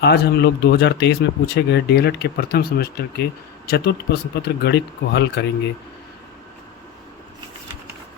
आज हम लोग 2023 में पूछे गए डीएलएड के प्रथम सेमेस्टर के चतुर्थ प्रश्न पत्र गणित को हल करेंगे।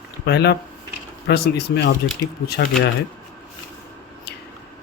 तो पहला प्रश्न इसमें ऑब्जेक्टिव पूछा गया है,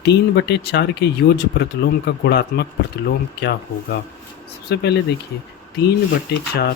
3/4 के योज्य प्रतिलोम का गुणात्मक प्रतिलोम क्या होगा। सबसे पहले देखिए 3/4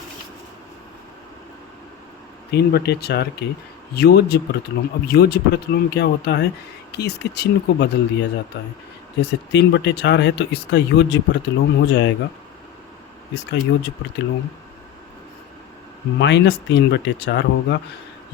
के योज्य प्रतिलोम। अब योज्य प्रतिलोम क्या होता है कि इसके चिन्ह को बदल दिया जाता है। जैसे 3/4 है तो इसका योज्य प्रतिलोम हो जाएगा, इसका योज्य प्रतिलोम -3/4 होगा।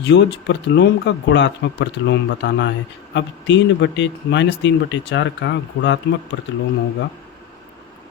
योज्य प्रतिलोम का गुणात्मक प्रतिलोम बताना है। अब -3/4 का गुणात्मक प्रतिलोम होगा,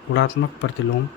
गुणात्मक प्रतिलोम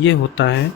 ये होता है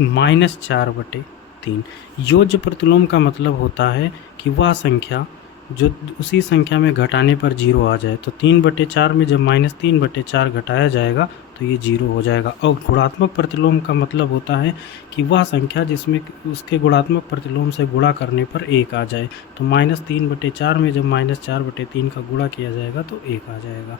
-4/3। योज्य प्रतिलोम का मतलब होता है कि वह संख्या जो उसी संख्या में घटाने पर 0 आ जाए। तो 3/4 में जब -3/4 घटाया जाएगा तो ये 0 हो जाएगा। और गुणात्मक प्रतिलोम का मतलब होता है कि वह संख्या जिसमें उसके गुणात्मक प्रतिलोम से गुणा करने पर 1 आ जाए। तो -3/4 में जब -4/3 का गुणा किया जाएगा तो 1 आ जाएगा।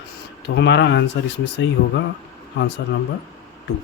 तो हमारा आंसर इसमें सही होगा, आंसर नंबर 2।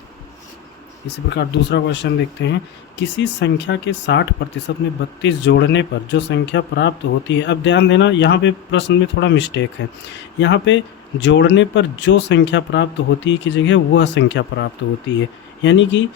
इसी प्रकार दूसरा क्वेश्चन देखते हैं, किसी संख्या के 60% में 32 जोड़ने पर जो संख्या प्राप्त होती है। अब ध्यान देना, यहाँ पे प्रश्न में थोड़ा मिस्टेक है। यहाँ पे जोड़ने पर जो संख्या प्राप्त होती है की जगह वह संख्या प्राप्त होती है। यानी कि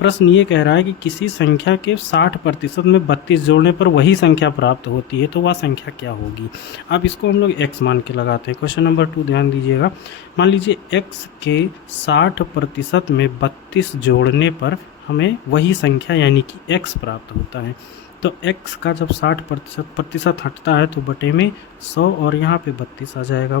प्रश्न ये कह रहा है कि किसी संख्या के 60% में 32 जोड़ने पर वही संख्या प्राप्त होती है, तो वह संख्या क्या होगी। अब इसको हम लोग x मान के लगाते हैं। क्वेश्चन नंबर 2 ध्यान दीजिएगा। मान लीजिए x के 60% में 32 जोड़ने पर हमें वही संख्या यानी कि x प्राप्त होता है। तो x का जब 60% हटता है तो बटे में 100 और यहाँ पे 32 आ जाएगा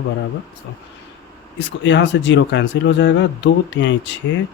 बराबर 100। इसको यहाँ से 0 कैंसिल हो जाएगा, 2 तिहाई 6,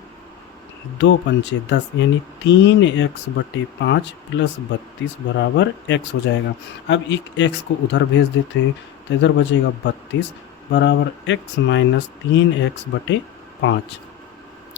2 पंचे 10 यानी 3x/5 + 32 बराबर x हो जाएगा। अब एक x को उधर भेज देते हैं तो इधर बचेगा 32 बराबर x - 3x/5।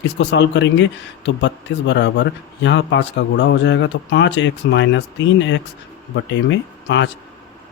इसको सॉल्व करेंगे तो 32 बराबर यहाँ 5 का गुणा हो जाएगा तो 5x - 3x बटे में 5,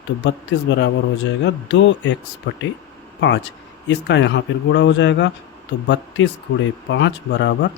तो 32 बराबर हो जाएगा 2x/5। इसका यहाँ फिर गुणा हो जाएगा तो 32 × 5 बराबर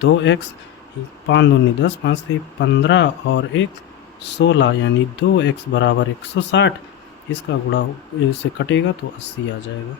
2x, 5 दूनी 10, 5 से 15 और 1 16 यानी 2x बराबर 160। इसका गुणा इससे कटेगा तो 80 आ जाएगा,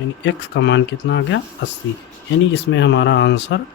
यानी x का मान कितना आ गया 80। यानी इसमें हमारा आंसर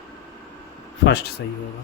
फर्स्ट सही होगा।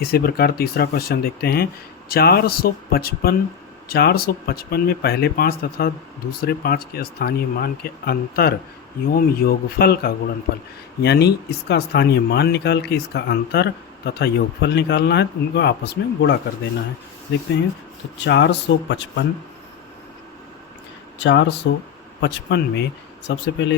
इसी प्रकार तीसरा क्वेश्चन देखते हैं, 455 में पहले 5 तथा दूसरे 5 के स्थानीय मान के अंतर एवं योगफल का गुणनफल। यानी इसका स्थानीय मान निकाल के इसका अंतर तथा योगफल निकालना है, उनको आपस में गुणा कर देना है। देखते हैं तो 455 में सबसे पहले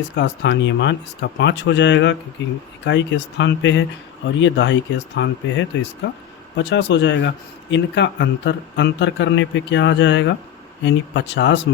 इसका स्थानीय मान इसका 5 हो जाएगा क्योंकि इकाई के स्थान पे है और ये दहाई के स्थान पे है तो इसका 50 हो जाएगा। इनका अंतर करने पे क्या आ जाएगा, यानी 50 -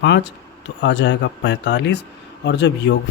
5 तो आ जाएगा 45। और जब योग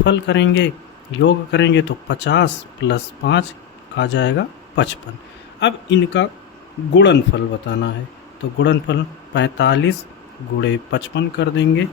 करेंगे तो 50 + 5 आ जाएगा 55। अब इनका गुणनफल बताना है तो गुणनफल 45 × 55 कर देंगे।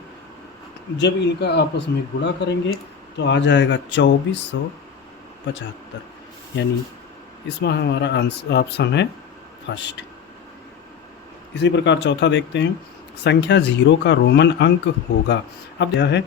जब इनका आपस में गुणा करेंगे तो आ जाएगा 2475, यानी इसमें हमारा आंसर ऑप्शन है फर्स्ट। इसी प्रकार चौथा देखते हैं, संख्या 0 का रोमन अंक होगा। अब क्या है,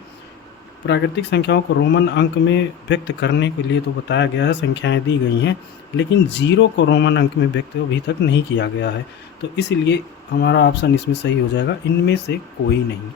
प्राकृतिक संख्याओं को रोमन अंक में व्यक्त करने के लिए तो बताया गया है, संख्याएं दी गई हैं, लेकिन 0 को रोमन अंक में व्यक्त अभी तक नहीं किया गया है। तो इसलिए हमारा ऑप्शन इसमें सही हो जाएगा, इनमें से कोई नहीं।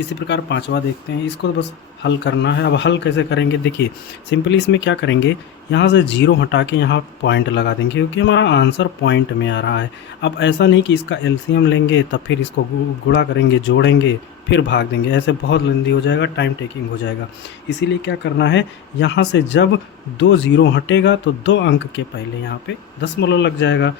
इसी प्रकार पांचवा देखते हैं, इसको बस हल करना है। अब हल कैसे करेंगे, देखिए सिंपली इसमें क्या करेंगे, यहाँ से 0 हटा के यहाँ पॉइंट लगा देंगे क्योंकि हमारा आंसर पॉइंट में आ रहा है। अब ऐसा नहीं कि इसका एलसीएम लेंगे तब फिर इसको गुणा करेंगे, जोड़ेंगे, फिर भाग देंगे, ऐसे बहुत लंबी हो जाएगा, टाइम टेकिंग हो जाएगा। इसीलिए क्या करना है, यहाँ से जब 2 0 हटेगा तो 2 अंक के पहले यहाँ पे दशमलव लग जाएगा।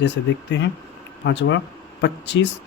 जैसे देखते हैं पाँचवा, 25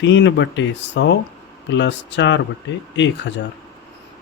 3/100 + 4/1000,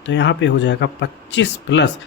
तो यहाँ पे हो जाएगा 25 प्लस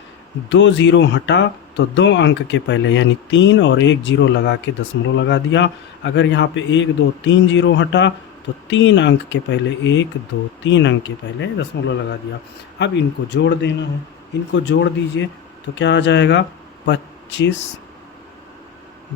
2 0 हटा तो 2 अंक के पहले यानी 3 और 1 0 लगा के दशमलव लगा दिया। अगर यहाँ पे 1 2 3 0 हटा तो 3 अंक के पहले 1 2 3 अंक के पहले दशमलव लगा दिया। अब इनको जोड़ देना है, इनको जोड़ दीजिए तो क्या आ जाएगा 25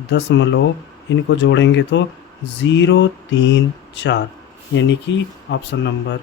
दशमलव, इनको जोड़ेंगे तो 034, यानी कि ऑप्शन नंबर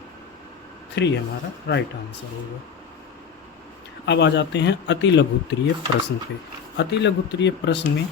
3 हमारा राइट आंसर होगा। अब आ जाते हैं अति लघुत्तरीय प्रश्न पे। अति लघुत्तरीय प्रश्न में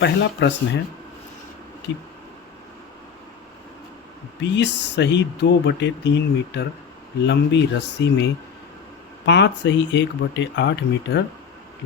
पहला प्रश्न है कि 20 सही 2/3 मीटर लंबी रस्सी में 5 सही 1/8 मीटर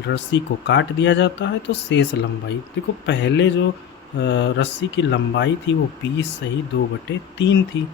रस्सी को काट दिया जाता है तो शेष लंबाई, देखो पहले जो रस्सी की लंबाई थी वो 20 सही 2/3 थी,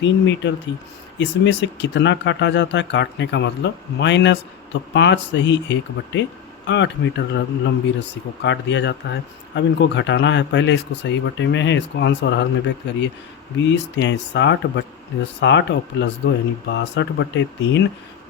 3 मीटर थी। इसमें से कितना काटा जाता है, काटने का मतलब माइनस, तो 5 सही 1/8 मीटर लंबी रस्सी को काट दिया जाता है। अब इनको घटाना है, पहले इसको सही बटे में है, इसको अंश और हर में व्यक्त करिए। 20 × 60 और प्लस 2 यानी 62/3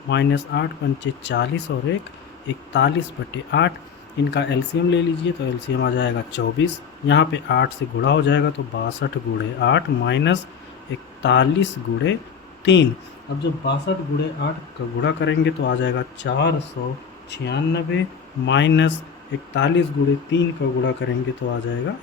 माइनस 8 × 40 और 1 41/8। इनका एलसीएम ले लीजिए तो एलसीएम आ जाएगा 24, यहाँ पे 8 से गुणा हो जाएगा तो 62 × 8 माइनस 41 × 3। अब जब 62 × 8 का गुणा करेंगे तो आ जाएगा 496 माइनस 41 × 3 का गुणा करेंगे तो आ जाएगा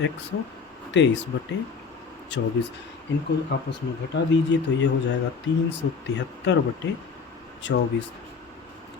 123/24। इनको आपस में घटा दीजिए तो ये हो जाएगा 373/24।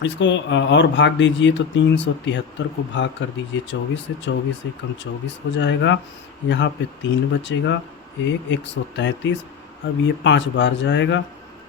इसको और भाग दीजिए तो 373 को भाग कर दीजिए 24 से, 24 से कम 24 हो जाएगा, यहाँ पे 3 बचेगा, 133। अब ये 5 बार जाएगा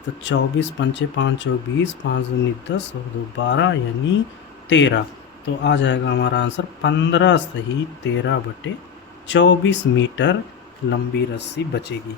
तो 24 पंचे 5 और 20, 5 दूनी 10 और 2 12 यानी 13। तो आ जाएगा हमारा आंसर 15 सही 13/24 मीटर लंबी रस्सी बचेगी।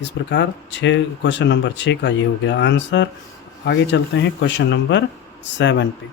इस प्रकार क्वेश्चन नंबर 6 का ये हो गया आंसर। आगे चलते हैं क्वेश्चन नंबर 7 पे।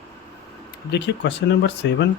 देखिए क्वेश्चन नंबर 7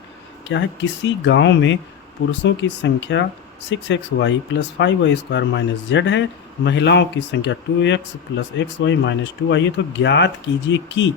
क्या है, किसी गांव में पुरुषों की संख्या 6xy + 5y² - z है, महिलाओं की संख्या 2x + xy - 2y है। तो ज्ञात कीजिए कि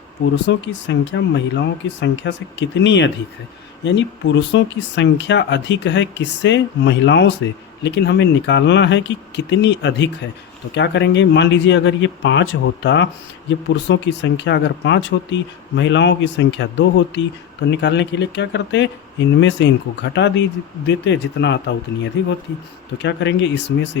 पुरुषों की संख्या महिलाओं की संख्या से कितनी अधिक है। यानी पुरुषों की संख्या अधिक है किससे, महिलाओं से, लेकिन हमें निकालना है कि कितनी अधिक है। तो क्या करेंगे, मान लीजिए अगर ये 5 होता, ये पुरुषों की संख्या अगर 5 होती, महिलाओं की संख्या 2 होती, तो निकालने के लिए क्या करते, इनमें से इनको घटा देते, जितना आता उतनी अधिक होती। तो क्या करेंगे, इसमें से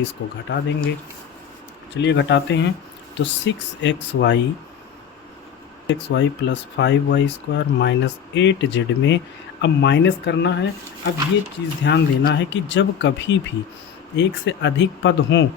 इसको घटा देंगे। चलिए घटाते हैं तो 6xy + 5y² - 8z में अब माइनस करना है। अब ये चीज़ ध्यान देना है कि जब कभी भी एक से अधिक पद हों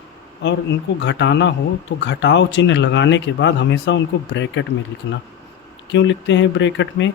और उनको घटाना हो तो घटाव चिन्ह लगाने के बाद हमेशा उनको ब्रैकेट में लिखना। क्यों लिखते हैं ब्रैकेट में,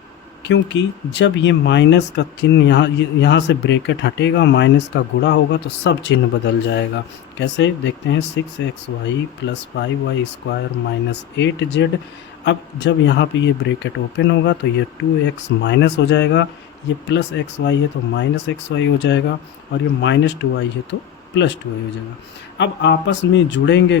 क्योंकि जब ये माइनस का चिन्ह यहाँ से ब्रैकेट हटेगा, माइनस का गुणा होगा तो सब चिन्ह बदल जाएगा। कैसे देखते हैं, 6xy + 5y² - 8z। अब जब यहाँ पे ये ब्रैकेट ओपन होगा तो ये 2x माइनस हो जाएगा, ये +xy है तो -xy हो जाएगा, और ये -2y है तो +2y हो जाएगा। अब आपस में जुड़ेंगे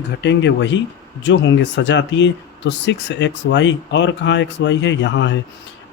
घटेंगे वही जो होंगे सजातीय। तो 6xy और कहाँ xy है, यहाँ है,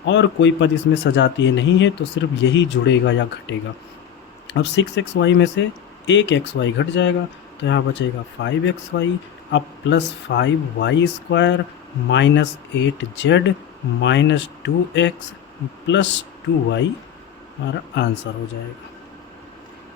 और कोई पद इसमें सजातीय नहीं है, तो सिर्फ यही जुड़ेगा या घटेगा। अब 6xy में से एक xy घट जाएगा तो यहाँ बचेगा 5xy। अब +5y² - 8z - 2x + 2y हमारा आंसर हो जाएगा।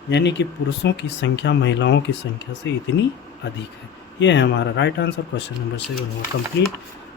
यानी कि पुरुषों की संख्या महिलाओं की संख्या से इतनी अधिक है। ये है हमारा राइट आंसर। क्वेश्चन नंबर 7 हुआ कंप्लीट।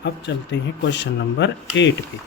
अब चलते हैं क्वेश्चन नंबर 8 पे।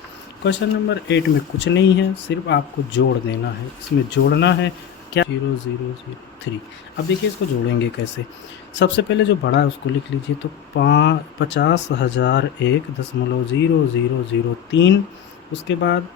क्वेश्चन नंबर 8 में कुछ नहीं है, सिर्फ आपको जोड़ देना है। इसमें जोड़ना है क्या, 0003। अब देखिए इसको जोड़ेंगे कैसे। सबसे पहले जो बड़ा है उसको लिख लीजिए, तो 50,001.0003, उसके बाद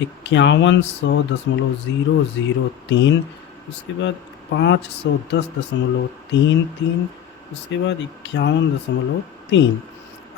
5100.003, उसके बाद 510.33, उसके बाद 51.3।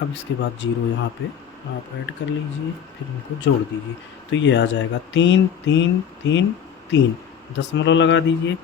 अब इसके बाद 0 यहाँ पे आप ऐड कर लीजिए, फिर इनको जोड़ दीजिए तो ये आ जाएगा 3 3 3 3। दशमलव लगा दीजिए,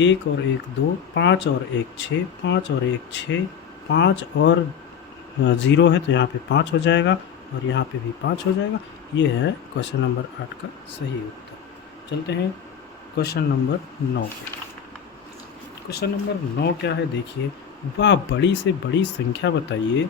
1 और 1 2, 5 और 1 6, 5 और 1 6, 5 और 0 है तो यहाँ पे 5 हो जाएगा, और यहाँ पे भी 5 हो जाएगा। ये है क्वेश्चन नंबर 8 का सही उत्तर। चलते हैं क्वेश्चन नंबर 9 पे। क्वेश्चन नंबर 9 क्या है देखिए, वह बड़ी से बड़ी संख्या बताइए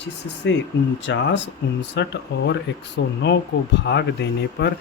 जिससे 49, 59 और 109 को भाग देने पर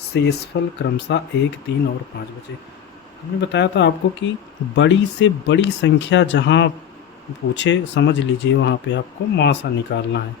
शेषफल क्रमशः 1, 3 और 5 बचे। हमने बताया था आपको कि बड़ी से बड़ी संख्या जहाँ पूछे समझ लीजिए वहाँ पे आपको मासा निकालना है।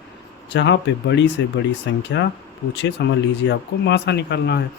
जहाँ पे बड़ी से बड़ी संख्या पूछे समझ लीजिए आपको मासा निकालना है।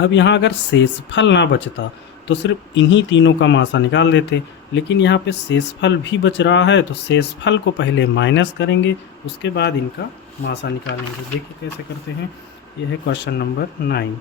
अब यहाँ अगर शेषफल ना बचता तो सिर्फ इन्हीं तीनों का मासा निकाल देते, लेकिन यहाँ पे शेषफल भी बच रहा है तो शेषफल को पहले माइनस करेंगे, उसके बाद इनका मासा निकालेंगे। देखिए कैसे करते हैं, यह है क्वेश्चन नंबर 9।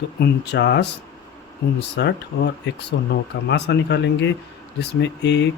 तो 49, 59 और 109 का मासा निकालेंगे, जिसमें 1,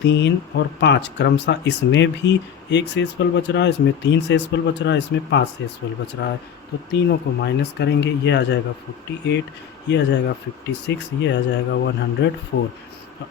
3 और 5 क्रमशः इसमें भी एक शेषफल बच रहा है, इसमें 3 शेषफल बच रहा है, इसमें 5 शेषफल बच रहा है। तो तीनों को माइनस करेंगे, ये आ जाएगा 48, ये आ जाएगा 56, ये आ जाएगा 104।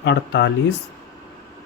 48,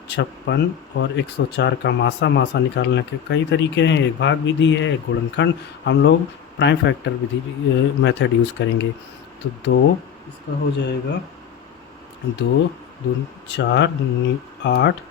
56 और 104 का मासा निकालने के कई तरीके हैं। एक भाग विधि है, एक गुणनखंड। हम लोग प्राइम फैक्टर विधि मेथड यूज़ करेंगे। तो 2 इसका हो जाएगा 2 दूनी 4 दूनी 8,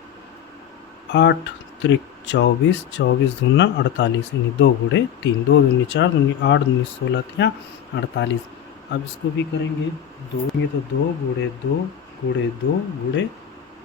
8 त्रिक 24, 24 दूना 48, यानी 2 गुणे 3, 2 दूनी 4 दूनी 8 दूनी 16 या 48। अब इसको भी करेंगे, 2 तो 2 गुणे 2 गुणे 2 गुणे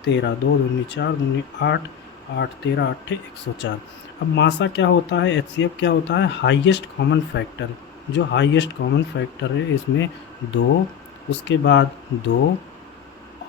13, 2 दूनी 4 दूनी 8, 8 13 8 104। अब मासा क्या होता है, HCF क्या होता है, हाईएस्ट कॉमन फैक्टर। जो हाईएस्ट कॉमन फैक्टर है इसमें 2, उसके बाद 2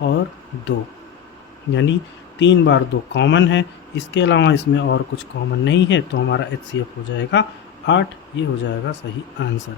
और 2, यानी 3 बार 2 कॉमन है, इसके अलावा इसमें और कुछ कॉमन नहीं है, तो हमारा HCF हो जाएगा 8। ये हो जाएगा सही आंसर।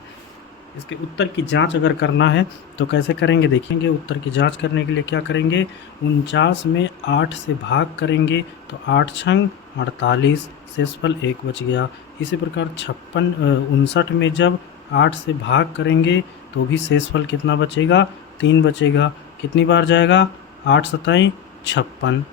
इसके उत्तर की जांच अगर करना है तो कैसे करेंगे देखेंगे। उत्तर की जांच करने के लिए क्या करेंगे, 49 में 8 से भाग करेंगे तो 8 छंग 48, शेषफल 1 बच गया। इसी प्रकार 59 में जब 8 से भाग करेंगे तो भी शेषफल कितना बचेगा, 3 बचेगा। कितनी बार जाएगा, 8 सताई 56।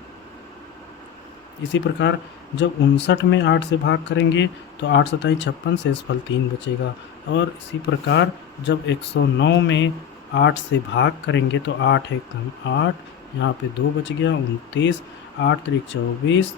इसी प्रकार जब 59 में 8 से भाग करेंगे तो 8 सताई 56, शेषफल 3 बचेगा। और इसी प्रकार जब 109 में 8 से भाग करेंगे तो 8 एक कम 8, यहाँ पे 2 बच गया 29, 8 त्रिक 24,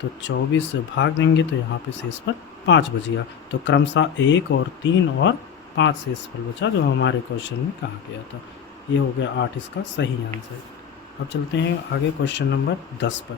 तो 24 से भाग देंगे तो यहाँ पे शेषफल 5 बच गया। तो क्रमशः 1 और 3 और 5 शेषफल बचा जो हमारे क्वेश्चन में कहा गया था। ये हो गया 8 इसका सही आंसर। अब चलते हैं आगे क्वेश्चन नंबर 10 पर।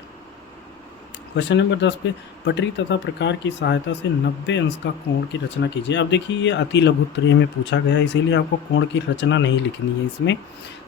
क्वेश्चन नंबर 10 पे पटरी तथा प्रकार की सहायता से 90 अंश का कोण की रचना कीजिए। अब देखिए ये अति लघुत्तरीय में पूछा गया है, इसीलिए आपको कोण की रचना नहीं लिखनी है, इसमें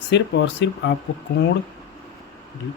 सिर्फ और सिर्फ आपको कोण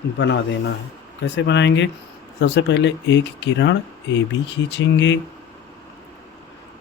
बना देना है। कैसे बनाएंगे, सबसे पहले एक किरण AB खींचेंगे,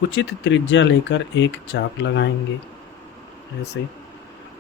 उचित त्रिज्या लेकर एक चाप लगाएंगे, ऐसे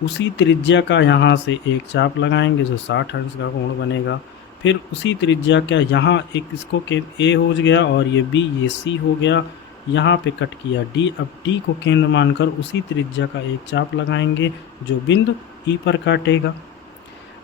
उसी त्रिज्या का यहाँ से एक चाप लगाएंगे जो 60 अंश का कोण बनेगा। फिर उसी त्रिज्या का यहाँ एक इसको A हो गया और ये B, ये C हो गया, यहाँ पे कट किया D। अब D को केंद्र मानकर उसी त्रिज्या का एक चाप लगाएंगे जो बिंदु E पर काटेगा।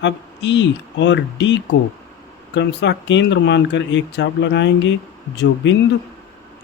अब E और D को क्रमशः केंद्र मानकर एक चाप लगाएंगे जो बिंदु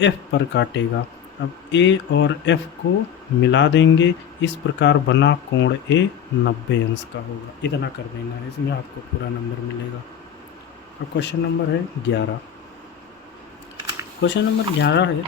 F पर काटेगा। अब A और F को मिला देंगे, इस प्रकार बना कोण A 90 अंश का होगा। इतना कर देना है, इसमें आपको पूरा नंबर मिलेगा। अब क्वेश्चन नंबर है 11। क्वेश्चन नंबर 11 है,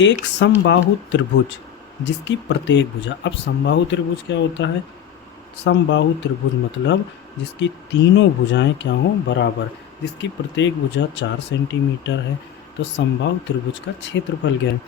एक समबाहु त्रिभुज जिसकी प्रत्येक भुजा। अब समबाहु त्रिभुज क्या होता है, समबाहु त्रिभुज मतलब जिसकी तीनों भुजाएं क्या हो, बराबर, जिसकी प्रत्येक भुजा 4 सेंटीमीटर है। तो समबाहु त्रिभुज का क्षेत्रफल क्या है,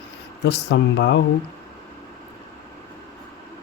तो समबाहु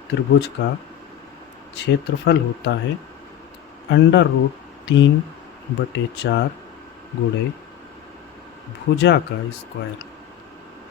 त्रिभुज का क्षेत्रफल होता है √3/4 गुणे भुजा का स्क्वायर।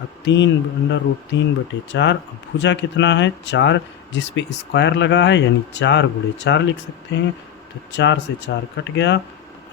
अब 3/3/4, भुजा कितना है 4, जिस पे स्क्वायर लगा है यानी 4 गुणे 4 लिख सकते हैं। तो 4 से 4 कट गया,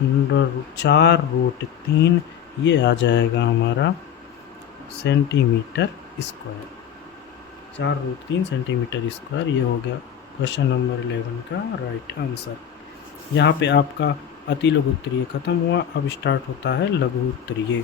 √4√3, ये आ जाएगा हमारा सेंटीमीटर स्क्वायर, 4√3 सेंटीमीटर स्क्वायर। ये हो गया क्वेश्चन नंबर 11 का राइट आंसर। यहाँ पे आपका अति लघु उत्तरीय खत्म हुआ, अब स्टार्ट होता है लघु उत्तरीय।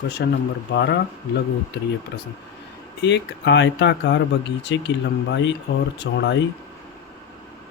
क्वेश्चन नंबर 12 लघु उत्तरीय प्रश्न। एक आयताकार बगीचे की लंबाई और चौड़ाई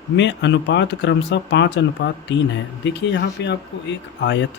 में अनुपात क्रमशः 5:3 है। देखिए यहाँ पे आपको एक आयत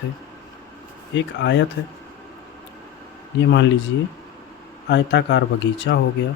है, ये मान लीजिए आयताकार बगीचा हो गया।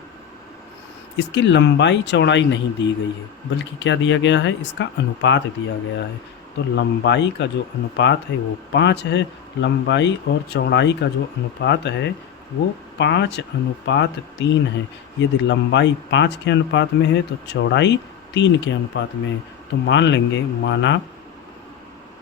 इसकी लंबाई चौड़ाई नहीं दी गई है, बल्कि क्या दिया गया है, इसका अनुपात दिया गया है। तो लंबाई का जो अनुपात है वो 5 है, लंबाई और चौड़ाई का जो अनुपात है वो 5:3 है। यदि लंबाई 5 के अनुपात में है तो चौड़ाई 3 के अनुपात में है। तो मान लेंगे, माना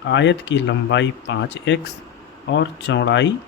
आयत की लंबाई 5x और चौड़ाई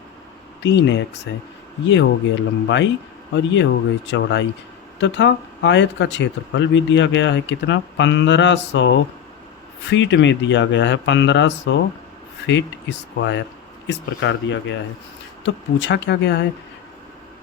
3x है। ये हो गया लंबाई और ये हो गई चौड़ाई, तथा आयत का क्षेत्रफल भी दिया गया है। कितना? 1500 फीट में दिया गया है, 1500 फीट स्क्वायर, इस प्रकार दिया गया है। तो पूछा क्या गया है,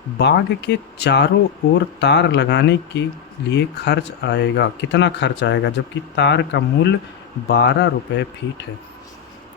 बाग के चारों ओर तार लगाने के लिए खर्च आएगा, कितना खर्च आएगा, जबकि तार का मूल्य 12 रुपये फीट है।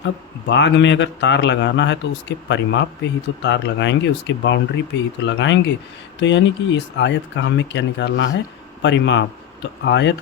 अब बाग में अगर तार लगाना है तो उसके परिमाप पे ही तो तार लगाएंगे, उसके बाउंड्री पे ही तो लगाएंगे। तो यानी कि इस आयत का हमें क्या निकालना है, परिमाप। तो आयत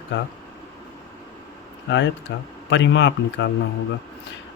का परिमाप निकालना होगा।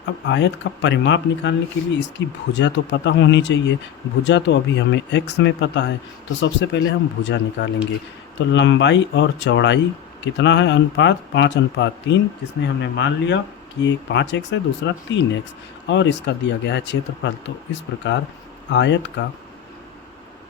अब आयत का परिमाप निकालने के लिए इसकी भुजा तो पता होनी चाहिए। भुजा तो अभी हमें x में पता है, तो सबसे पहले हम भुजा निकालेंगे। तो लंबाई और चौड़ाई कितना है, अनुपात 5:3, जिसने हमने मान लिया कि एक 5x है, दूसरा 3x, और इसका दिया गया है क्षेत्रफल। तो इस प्रकार आयत का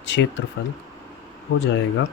क्षेत्रफल हो जाएगा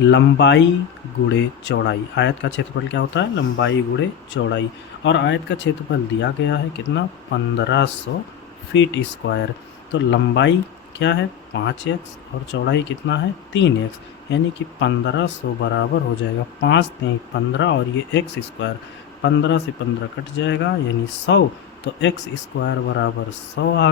लंबाई गुणे चौड़ाई। आयत का क्षेत्रफल क्या होता है, लंबाई गुणे चौड़ाई। और आयत का क्षेत्रफल दिया गया है कितना, 1500 फीट स्क्वायर। तो लंबाई क्या है, 5x, और चौड़ाई कितना है, 3x, यानी कि 1500 बराबर हो जाएगा 5 3 15, और ये x स्क्वायर, 15 से 15 कट जाएगा यानी 100। तो x स्क्वायर बराबर 100 आ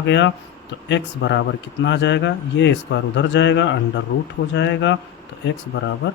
गया। तो x बराबर कितना आ जाएगा, ये स्क्वायर उधर जाएगा, अंडर रूट हो जाएगा। तो x बराबर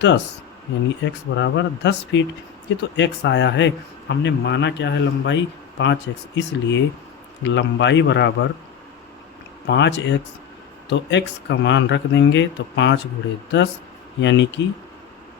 10, यानी x बराबर 10 फीट। ये तो x आया है, हमने माना क्या है, लंबाई 5x, इसलिए लंबाई बराबर 5x। तो x का मान रख देंगे, तो 5 गुणे 10 यानी कि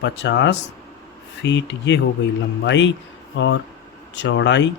50 फीट, ये हो गई लंबाई। और चौड़ाई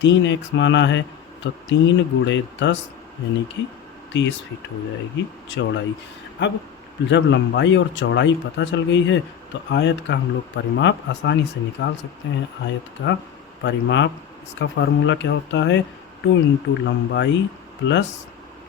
3x माना है, तो 3 गुणे 10 यानी कि 30 फीट हो जाएगी चौड़ाई। अब जब लंबाई और चौड़ाई पता चल गई है तो आयत का हम लोग परिमाप आसानी से निकाल सकते हैं। आयत का परिमाप, इसका फार्मूला क्या होता है, 2 इंटू लंबाई प्लस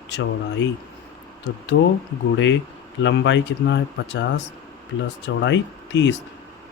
चौड़ाई। तो 2 गुणे लंबाई कितना है, 50, प्लस चौड़ाई 30,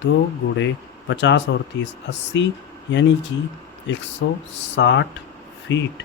2 गुणे 50 और 30 80, यानी कि 160 फीट,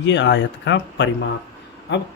ये आयत का परिमाप। अब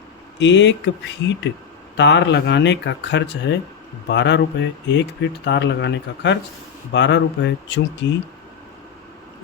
1 फीट तार लगाने का खर्च है 12 रुपये। 1 फीट तार लगाने का खर्च 12 रुपये, चूँकि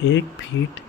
1 फीट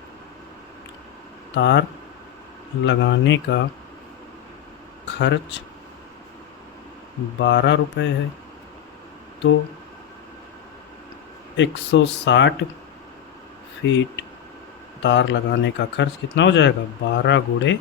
तार लगाने का खर्च 12 रुपये है, तो 160 फीट तार लगाने का खर्च कितना हो जाएगा, 12 गुणे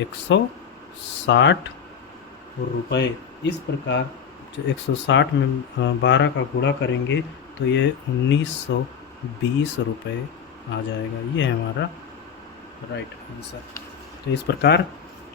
160 रुपये। इस प्रकार जो 160 में 12 का गुणा करेंगे तो ये 1920 रुपये आ जाएगा। ये है हमारा राइट आंसर। तो इस प्रकार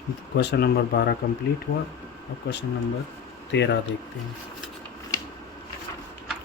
क्वेश्चन नंबर 12 कंप्लीट हुआ। अब क्वेश्चन नंबर 13 देखते हैं।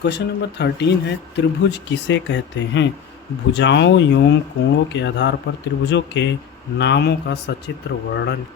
क्वेश्चन नंबर 13 है, त्रिभुज किसे कहते हैं? भुजाओं एवं कोणों के आधार पर त्रिभुजों के नामों का सचित्र वर्णन।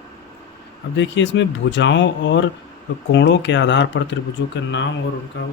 अब देखिए, इसमें भुजाओं और कोणों के आधार पर त्रिभुजों के नाम और उनका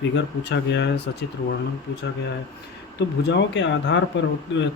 फिगर पूछा गया है, सचित्र वर्णन पूछा गया है। तो भुजाओं के आधार पर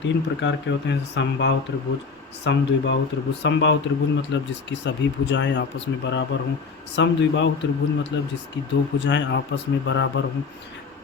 3 प्रकार के होते हैं, समबाहु त्रिभुज, समद्विबाहु त्रिभुज। समबाहु त्रिभुज मतलब जिसकी सभी भुजाएं आपस में बराबर हों। समद्विबाहु त्रिभुज मतलब जिसकी 2 भुजाएं आपस में बराबर हों।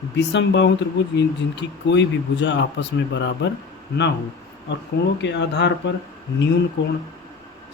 विषम बाहु त्रिभुज जिनकी कोई भी भुजा आपस में बराबर ना हो। और कोणों के आधार पर न्यून कोण,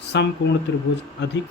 समकोण त्रिभुज, अधिक।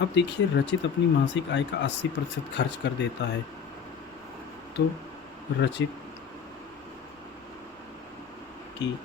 अब देखिए, रचित अपनी मासिक आय का 80% खर्च कर देता है, तो रचित की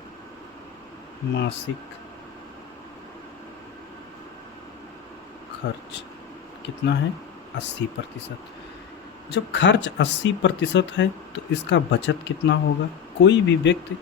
मासिक खर्च कितना है 80%। जब खर्च 80% है तो इसका बचत कितना होगा। कोई भी व्यक्ति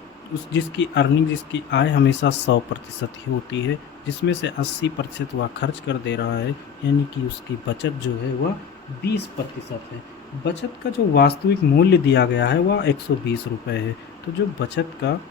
जिसकी अर्निंग जिसकी आय हमेशा 100% ही होती है, जिसमें से 80% वह खर्च कर दे रहा है, यानी कि उसकी बचत जो है वह 20% है। बचत का जो वास्तविक मूल्य दिया गया है वह 120 रुपये है। तो जो बचत का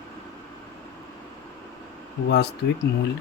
वास्तविक मूल्य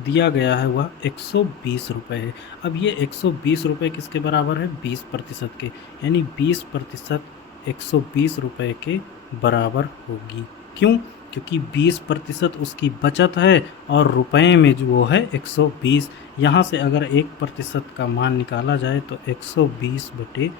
दिया गया है वह 120 रुपये है। अब ये 120 रुपये किसके बराबर है 20% के, यानी 20% 120 रुपये के बराबर होगी। क्यों? क्योंकि 20% उसकी बचत है और रुपए में जो वो है 120। यहाँ से अगर 1% का मान निकाला जाए तो 120 बटे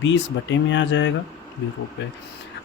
20 बटे में आ जाएगा 20 रुपये।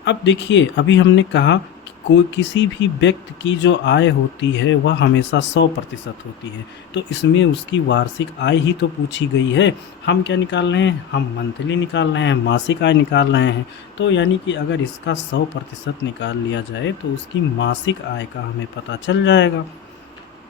अब देखिए, अभी हमने कहा कि कोई किसी भी व्यक्ति की जो आय होती है वह हमेशा 100% होती है, तो इसमें उसकी वार्षिक आय ही तो पूछी गई है। हम क्या निकाल रहे हैं, हम मंथली निकाल रहे हैं, मासिक आय निकाल रहे हैं। तो यानी कि अगर इसका 100% निकाल लिया जाए तो उसकी मासिक आय का हमें पता चल जाएगा।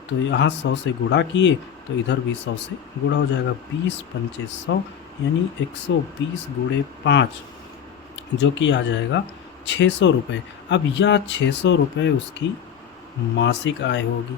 तो यहाँ 100 से गुणा किए तो इधर भी 100 से गुणा हो जाएगा। 20 पंचे 100 यानी 120 गुणे 5 जो कि आ जाएगा 600 रुपये। अब यह 600 रुपये उसकी मासिक आय होगी,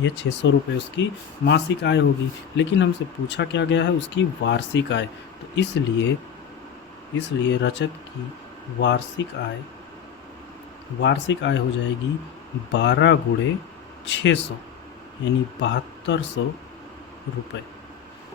ये 600 रुपये उसकी मासिक आय होगी। लेकिन हमसे पूछा क्या गया है उसकी वार्षिक आय, तो इसलिए रजत की वार्षिक आय हो जाएगी 12 गुणे 600 यानी 7200 रुपये।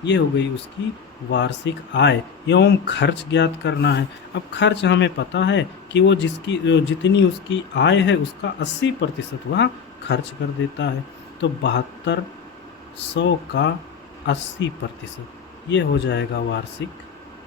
ये हो गई उसकी वार्षिक आय एवं खर्च ज्ञात करना है। अब खर्च हमें पता है कि वो जितनी उसकी आय है उसका 80% वह खर्च कर देता है। तो 7200 का 80% ये हो जाएगा वार्षिक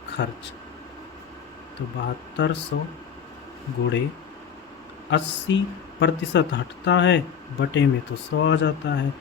खर्च। तो 7200 गुणे 80% हटता है, बटे में तो 100 आ जाता है।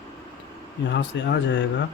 यहाँ से आ जाएगा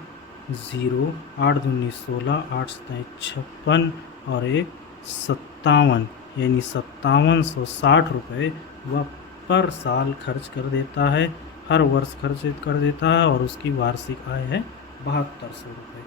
0, 8 दूनी 16, 8 सताई 56 और 1 57, यानी 5760 रुपये वह पर साल खर्च कर देता है, हर वर्ष खर्च कर देता है और उसकी वार्षिक आय है 7200 रुपये।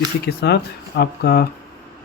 इसी के साथ आपका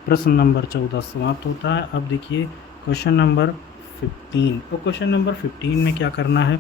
प्रश्न नंबर 14 समाप्त होता है। अब देखिए क्वेश्चन नंबर 15। और क्वेश्चन नंबर 15 में क्या करना है,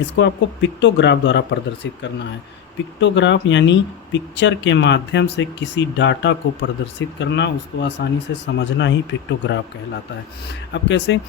इसको आपको पिक्टोग्राफ द्वारा प्रदर्शित करना है। पिक्टोग्राफ यानी पिक्चर के माध्यम से किसी डाटा को प्रदर्शित करना, उसको आसानी से समझना ही पिक्टोग्राफ कहलाता है। अब कैसे,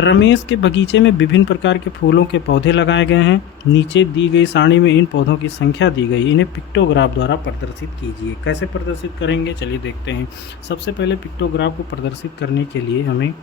रमेश के बगीचे में विभिन्न प्रकार के फूलों के पौधे लगाए गए हैं। नीचे दी गई सारणी में इन पौधों की संख्या दी गई, इन्हें पिक्टोग्राफ द्वारा प्रदर्शित कीजिए। कैसे प्रदर्शित करेंगे, चलिए देखते हैं। सबसे पहले पिक्टोग्राफ को प्रदर्शित करने के लिए हमें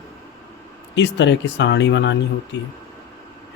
इस तरह की सारणी बनानी होती है,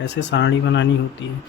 ऐसे सारणी बनानी होती है।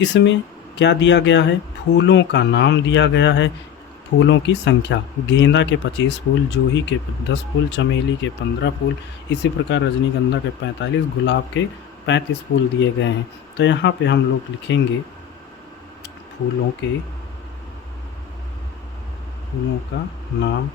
इसमें क्या दिया गया है, फूलों का नाम दिया गया है, फूलों की संख्या, गेंदा के 25 फूल, जूही के 10 फूल, चमेली के 15 फूल, इसी प्रकार रजनीगंधा के 45, गुलाब के 35 फूल दिए गए हैं। तो यहाँ पे हम लोग लिखेंगे फूलों का नाम।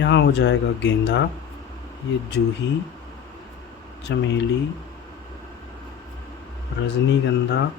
यहाँ हो जाएगा गेंदा, ये जूही, चमेली, रजनीगंधा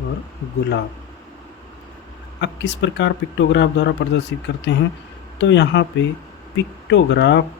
और गुलाब। अब किस प्रकार पिक्टोग्राफ द्वारा प्रदर्शित करते हैं, तो यहाँ पे पिक्टोग्राफ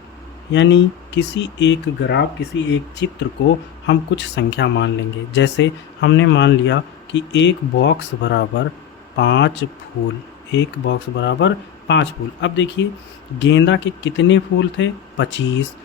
यानी किसी एक ग्राफ, किसी एक चित्र को हम कुछ संख्या मान लेंगे। जैसे हमने मान लिया कि एक बॉक्स बराबर 5 फूल, एक बॉक्स बराबर 5 फूल। अब देखिए गेंदा के कितने फूल थे, 25।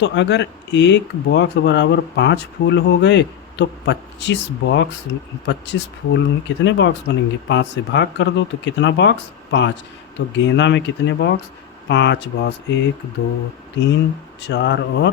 तो अगर एक बॉक्स बराबर 5 फूल हो गए तो 25 फूल में कितने बॉक्स बनेंगे, 5 से भाग कर दो तो कितना बॉक्स, 5। तो गेंदा में कितने बॉक्स, 5 बॉक्स, 1 2 3 4 और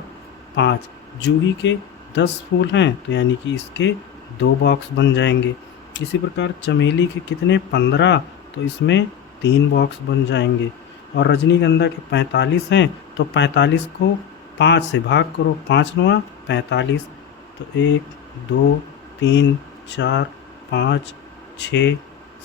5। जूही के 10 फूल हैं तो यानी कि इसके 2 बॉक्स बन जाएंगे। इसी प्रकार चमेली के कितने, 15, तो इसमें 3 बॉक्स बन जाएंगे। और रजनीगंधा के 45 हैं तो 45 को 5 से भाग करो, 5 9 45, तो 1 2 3 4 5 6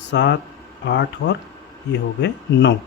7 8 और ये हो गए 9।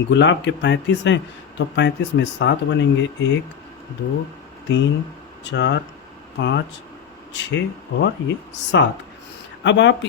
गुलाब के 35 हैं तो 35 में 7 बनेंगे, 1 2 3 4 5 6 और ये 7। अब आप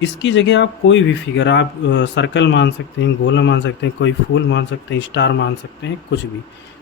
इसकी जगह आप कोई भी फिगर आप सर्कल मान सकते हैं, गोला मान सकते हैं, कोई फूल मान सकते हैं, स्टार मान सकते हैं, कुछ भी।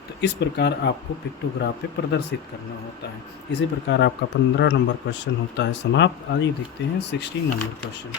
तो इस प्रकार आपको पिक्टोग्राफ पे प्रदर्शित करना होता है। इसी प्रकार आपका 15 नंबर क्वेश्चन होता है समाप्त। आइए देखते हैं 16 नंबर क्वेश्चन।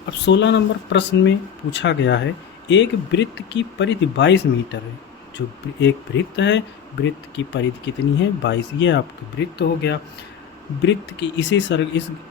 अब 16 नंबर प्रश्न में पूछा गया है, एक वृत्त की परिधि 22 मीटर है। जो एक वृत्त है, वृत्त की परिधि कितनी है? 22। ये आपका वृत्त हो गया। वृत्त की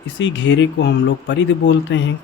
इसी घेरे को हम लोग परिधि बोलते हैं।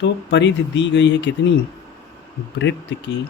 तो परिधि दी गई है कितनी? वृत्त की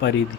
परिधि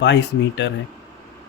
22 मीटर है।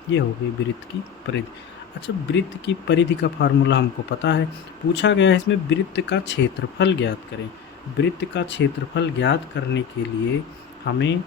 ये हो गई वृत्त की परिधि। अच्छा, वृत्त की परिधि का फार्मूला हमको पता है। पूछा गया है इसमें वृत्त का क्षेत्रफल ज्ञात करें। वृत्त का क्षेत्रफल ज्ञात करने के लिए हमें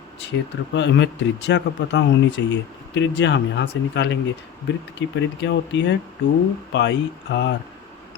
त्रिज्या का पता होनी चाहिए। त्रिज्या हम यहाँ से निकालेंगे। वृत्त की परिधि क्या होती है? 2πr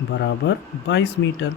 बराबर 22 मीटर।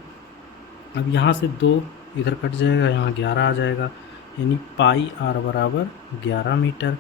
अब यहाँ से 2 इधर कट जाएगा, यहाँ 11 आ जाएगा, यानी πr बराबर 11 मीटर।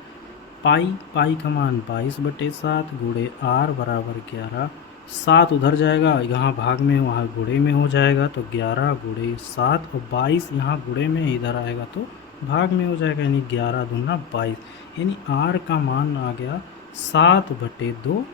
पाई का मान 22/7 गुणे r बराबर 11। 7 उधर जाएगा, यहाँ भाग में वहाँ गुणे में हो जाएगा, तो 11 गुणे 7, और 22 यहाँ गुणे में इधर आएगा तो भाग में हो जाएगा, यानी 11 दूना 22, यानी r का मान आ गया 7/2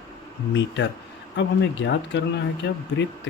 मीटर। अब हमें ज्ञात करना है क्या? वृत्त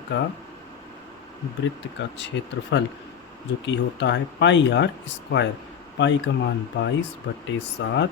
का क्षेत्रफल जो कि होता है πr²। पाई का मान 22/7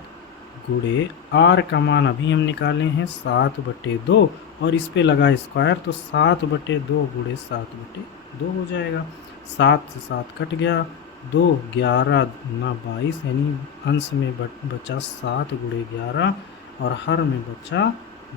गुणे r का मान अभी हम निकाले हैं 7/2, और इस पे लगा स्क्वायर, तो 7/2 गुणे 7/2 हो जाएगा। 7 से 7 कट गया, 2 11 दूना 22, यानी अंश में बचा 7 गुणे 11 और हर में बचा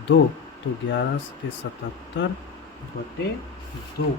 2, तो 11 से 77/2।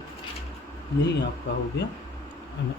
यही आपका हो गया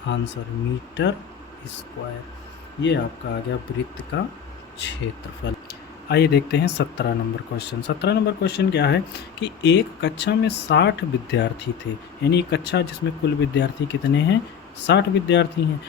आंसर, मीटर स्क्वायर। ये आपका आ गया वृत्त का क्षेत्रफल। आइए देखते हैं 17 नंबर क्वेश्चन। 17 नंबर क्वेश्चन क्या है कि एक कक्षा में 60 विद्यार्थी थे, यानी कक्षा जिसमें कुल विद्यार्थी कितने हैं? 60 विद्यार्थी हैं।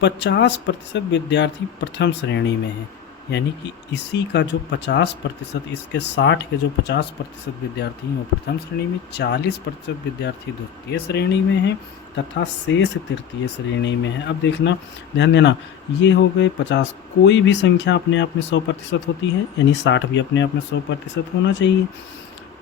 50% विद्यार्थी प्रथम श्रेणी में हैं, यानी कि इसी का जो 50%, इसके 60 के जो 50% विद्यार्थी हैं वो प्रथम श्रेणी में, 40% विद्यार्थी द्वितीय श्रेणी में हैं तथा शेष तृतीय श्रेणी में है। अब देखना, ध्यान देना, ये हो गए 50। कोई भी संख्या अपने आप में 100% होती है, यानी 60 भी अपने आप में 100% होना चाहिए।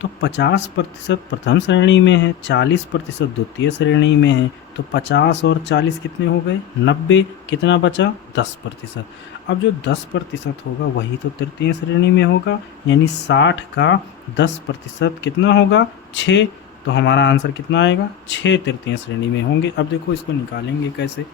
तो 50% प्रथम श्रेणी में है, 40% द्वितीय श्रेणी में है, तो 50 और 40 कितने हो गए? 90। कितना बचा? 10%। अब जो 10% होगा वही तो तृतीय श्रेणी में होगा, यानी 60 का 10% कितना होगा? 6। तो हमारा आंसर कितना आएगा? 6 तृतीय श्रेणी में होंगे। अब देखो इसको निकालेंगे कैसे।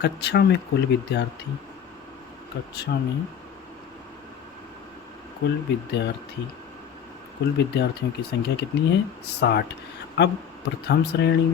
कक्षा में कुल विद्यार्थियों की संख्या कितनी है? 60। अब प्रथम श्रेणी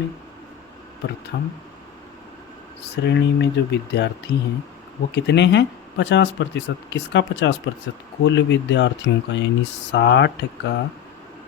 में जो विद्यार्थी हैं वो कितने हैं? 50%। किसका 50%? कुल विद्यार्थियों का, यानी 60 का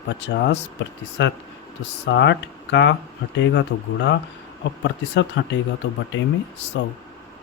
50%। तो 60 का हटेगा तो गुणा, और प्रतिशत हटेगा तो बटे में 100।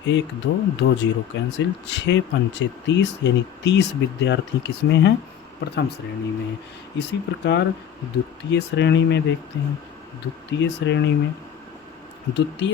1 2 2 0 कैंसिल, 6 पंचे 30, यानी 30 विद्यार्थी किसमें हैं? प्रथम श्रेणी में है। इसी प्रकार द्वितीय श्रेणी में देखते हैं। द्वितीय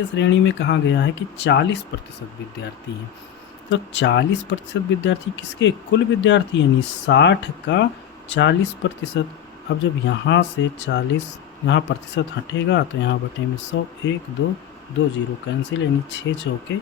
श्रेणी में कहा गया है कि 40% विद्यार्थी हैं। तो 40% विद्यार्थी किसके? कुल विद्यार्थी, यानी 60 का 40%। अब जब यहाँ से 40 यहाँ प्रतिशत हटेगा तो यहाँ बटे में 100। 1 2 2 0 कैंसिल, यानी 6 चौके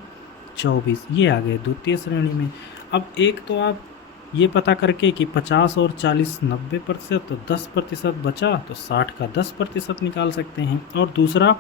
24। ये आ गए द्वितीय श्रेणी में। अब एक तो आप ये पता करके कि 50 और 40 90%, तो 10% बचा, तो 60 का 10% निकाल सकते हैं। और दूसरा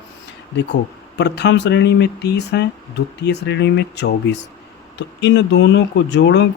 देखो, प्रथम श्रेणी में 30 हैं, द्वितीय श्रेणी में 24, तो इन दोनों को जोड़ो,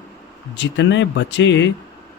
जितने बचे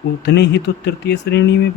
उतने ही तो तृतीय श्रेणी में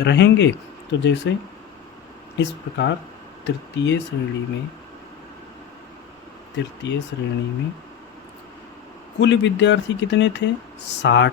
रहेंगे। तो जैसे इस प्रकार तृतीय श्रेणी में कुल विद्यार्थी कितने थे? 60।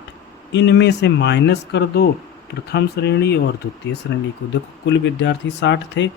इनमें से माइनस कर दो प्रथम श्रेणी और द्वितीय श्रेणी को। देखो कुल विद्यार्थी 60 थे,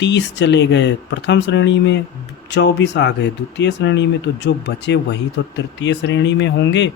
30 चले गए प्रथम श्रेणी में, 24 आ गए द्वितीय श्रेणी में, तो जो बचे वही तो तृतीय श्रेणी में होंगे।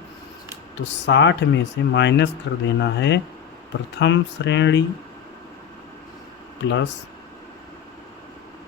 तो 60 में से माइनस कर देना है प्रथम श्रेणी प्लस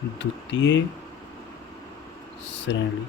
द्वितीय श्रेणी।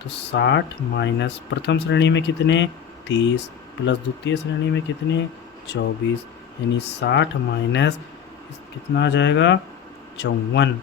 तो 60 माइनस प्रथम श्रेणी में कितने 30 प्लस द्वितीय श्रेणी में कितने 24, यानी 60 माइनस कितना आ जाएगा 54।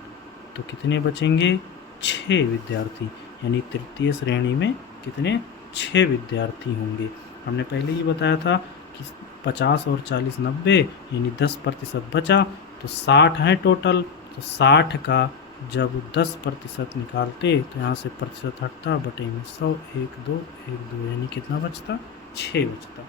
तो कितने बचेंगे 6 विद्यार्थी, यानी तृतीय श्रेणी में कितने 6 विद्यार्थी होंगे। हमने पहले ही बताया था कि 50 और 40 90, यानी 10% बचा, तो 60 है टोटल। तो 60 का जब 10% निकालते तो यहाँ से प्रतिशत हटता, बटे में 100, 1 2 1 2, यानी कितना बचता 6 बचता।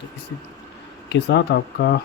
तो इसी के साथ आपका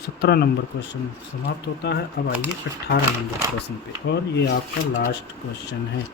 17 नंबर क्वेश्चन समाप्त होता है। अब आइए 18 नंबर प्रश्न पे, और ये आपका लास्ट क्वेश्चन है।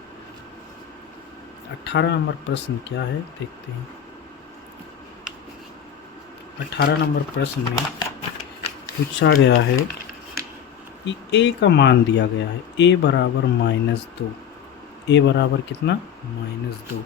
18 नंबर प्रश्न क्या है देखते हैं। 18 नंबर प्रश्न में पूछा गया है कि a का मान दिया गया है, a बराबर -2। a बराबर कितना -2।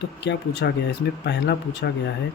तो क्या पूछा गया है इसमें, पहला पूछा गया है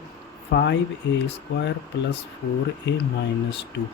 5a² + 4a - 2।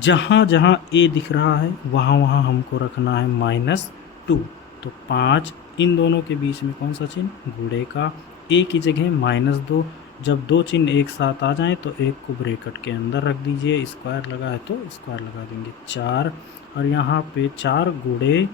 जहाँ जहाँ a दिख रहा है वहाँ वहाँ हमको रखना है -2। तो 5, इन दोनों के बीच में कौन सा चिन्ह गुणे का, a की जगह -2। जब दो चिन्ह एक साथ आ जाएं तो एक को ब्रैकेट के अंदर रख दीजिए, स्क्वायर लगा है तो स्क्वायर लगा देंगे 4, और यहाँ पे 4 गुणे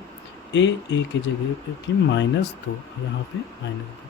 a की जगह पे कि -2, यहाँ पे -2।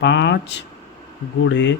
5 गुणे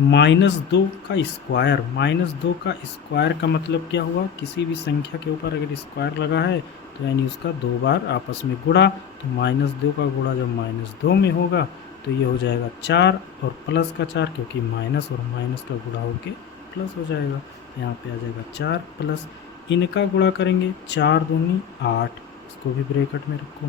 -2 का स्क्वायर। -2 का स्क्वायर का मतलब क्या हुआ, किसी भी संख्या के ऊपर अगर स्क्वायर लगा है तो यानी उसका 2 बार आपस में गुणा। तो -2 का गुणा जब -2 में होगा तो ये हो जाएगा 4, और प्लस का 4, क्योंकि माइनस और माइनस का गुणा होके प्लस हो जाएगा। यहाँ पे आ जाएगा 4 प्लस, इनका गुणा करेंगे 4 दूनी 8, इसको भी ब्रैकेट में रखो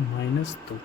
-2।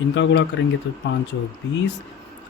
इनका गुणा करेंगे तो 5 और 20।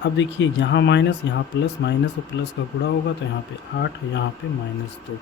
अब देखिए यहाँ माइनस यहाँ प्लस, माइनस और प्लस का गुणा होगा तो यहाँ पे 8 और यहाँ पे -2।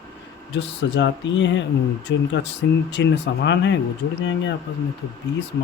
जो सजातीय हैं, जो इनका चिन्ह समान है वो जुड़ जाएंगे आपस में। तो 20 -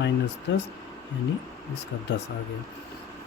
10, यानी इसका 10 आ गया।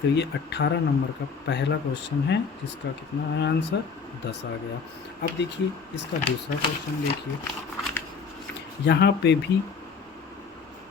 तो ये 18 नंबर का पहला क्वेश्चन है, जिसका कितना है आंसर 10 आ गया। अब देखिए इसका दूसरा क्वेश्चन देखिए, यहाँ पे भी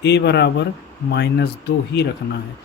a बराबर -2 ही रखना है।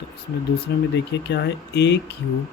तो इसमें दूसरे में देखिए क्या है, a³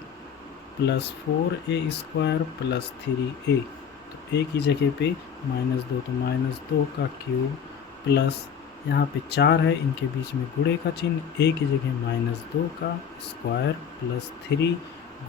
+ 4a² + 3a। तो a की जगह पे -2, तो -2 का क्यूब प्लस यहाँ पे 4 है, इनके बीच में गुणे का चिन्ह, a की जगह -2 का स्क्वायर प्लस 3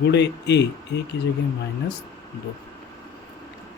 गुणे a की जगह -2।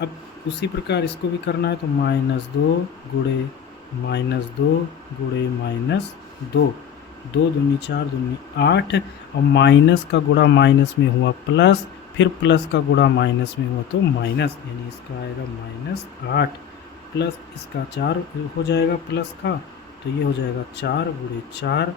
अब उसी प्रकार इसको भी करना है, तो -2 गुणे -2 गुणे -2, 2 दूनी 4 दूनी 8, और माइनस का गुणा माइनस में हुआ प्लस, फिर प्लस का गुणा माइनस में हुआ तो माइनस, यानी इसका आएगा -8 प्लस इसका 4 हो जाएगा प्लस का, तो ये हो जाएगा 4 गुणे 4,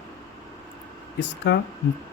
इसका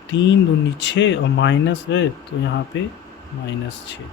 3 दूनी 6 और माइनस है तो यहाँ पे -6,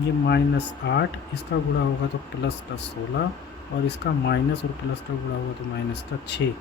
ये -8, इसका गुणा होगा तो प्लस का 16, और इसका माइनस और प्लस का गुणा होगा तो माइनस का 6।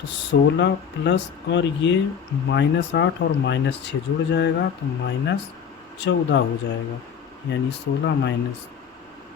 तो 16 प्लस और ये -8 और -6 जुड़ जाएगा तो -14 हो जाएगा, यानी 16 -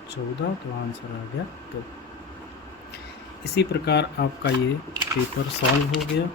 14, तो आंसर आ गया। तो इसी प्रकार आपका ये पेपर सॉल्व हो गया।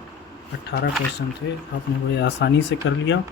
18 क्वेश्चन थे, आपने बड़े आसानी से कर लिया।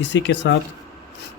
इसी के साथ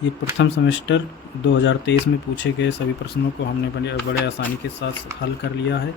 ये प्रथम सेमेस्टर 2023 में पूछे गए सभी प्रश्नों को हमने बड़े आसानी के साथ हल कर लिया है।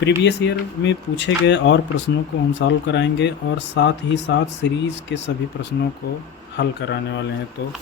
प्रीवियस ईयर में पूछे गए और प्रश्नों को हम सॉल्व कराएंगे, और साथ ही साथ सीरीज़ के सभी प्रश्नों को हल कराने वाले हैं। तो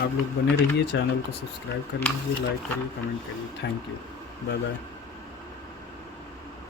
आप लोग बने रहिए, चैनल को सब्सक्राइब कर लीजिए, लाइक करिए, कमेंट करिए। Thank you, bye bye.